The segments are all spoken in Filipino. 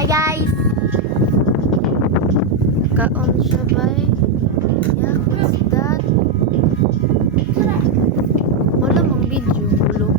Hi guys! Naka-on siya ba eh? Yeah, what's that? Wala mong video, gulo.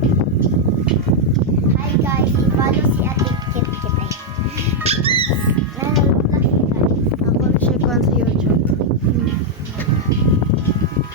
Hi guys, i-follow si Ate Kit Kit ay. Ako na siya kuhan sa YouTube.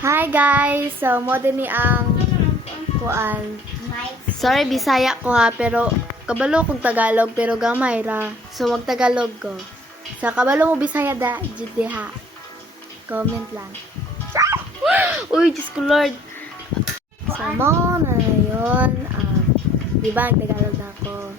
Hi guys! So, mo din ni ang kuan. Sorry, Bisaya ko ha, pero kabalo kong Tagalog, pero gamay ra. So, wag Tagalog ko. Sa kabalo mo Bisaya da, jude ha. Comment lang. Uy, Diyos ko Lord. So, mo na yun. Di ba, Tagalog na ako.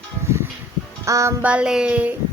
Bale,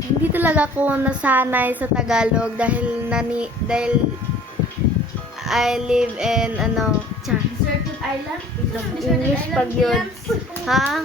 hindi talaga ako nasanay sa Tagalog dahil I live in, Certain Island? English pag yun. Ha?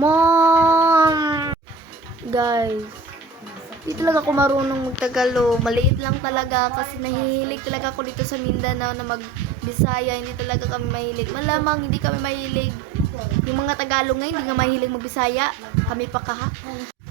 Mom! Guys, hindi talaga ako marunong magtagalog. Maliit lang talaga kasi nahihilig talaga ako dito sa Mindanao na mag-Bisaya. Hindi talaga kami mahilig. Malamang hindi kami mahilig. Yung mga Tagalog ngayon, hindi nga mahilig mag-Bisaya. Kami pa kaha.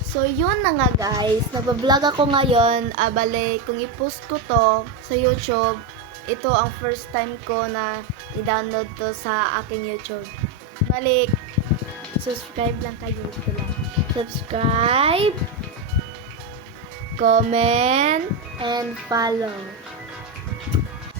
So, yun na nga guys. Nagbablog ako ngayon. Bale, kung i-post ko to sa YouTube, ito ang first time ko na i-download to sa aking YouTube. Balik, subscribe lang kayo. Ito lang. Subscribe, comment, and follow.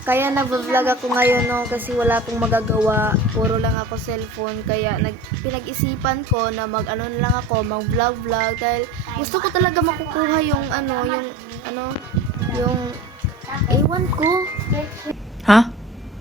Kaya nag-vlog ako ngayon no, kasi wala akong magagawa. Puro lang ako cellphone. Kaya pinag-isipan ko na mag-ano na lang ako, mag-vlog dahil gusto ko talaga makukuha yung ewan ko. Ha?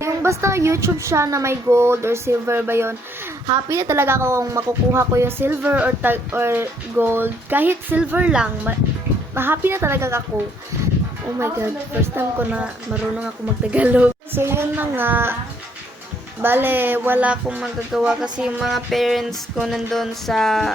Yung basta YouTube siya na may gold or silver ba yon. Happy na talaga ako kung makukuha ko yung silver or gold. Kahit silver lang, happy na talaga ako. Oh my God, first time ko na marunong ako magtagalog. So yun na nga. Bale, wala akong magagawa kasi yung mga parents ko nandun sa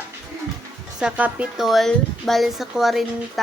Capitol. Bale, sa 40.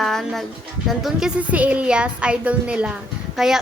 Nandun kasi si Elias, idol nila. Kaya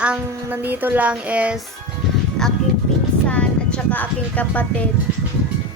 ang nandito lang is aking pinsan at saka aking kapatid.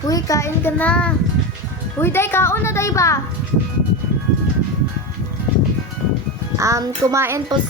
Uy, kain ka na. Uy, day, kaon na, day ba? Kumain po,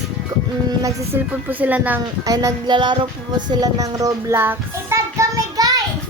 nagsisilpon po sila naglalaro po sila ng Roblox. Itag kami guys!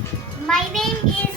My name is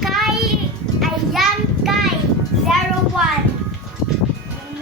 Kai 01.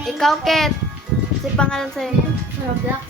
Ikaw, Ket. Si pangalan sa'yo. Roblox.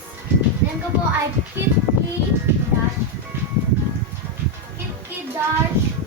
Then ko po ay Kitty Dash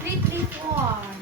334.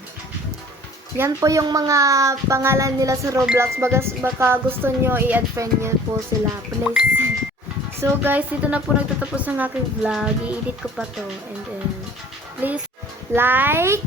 Yan po yung mga pangalan nila sa Roblox. Baka gusto nyo i-add friend nyo po sila. Please. So guys, dito na po nagtatapos ang aking vlog. I-edit ko pa to. And then, please like,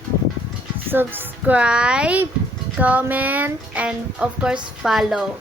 subscribe, comment, and of course, follow.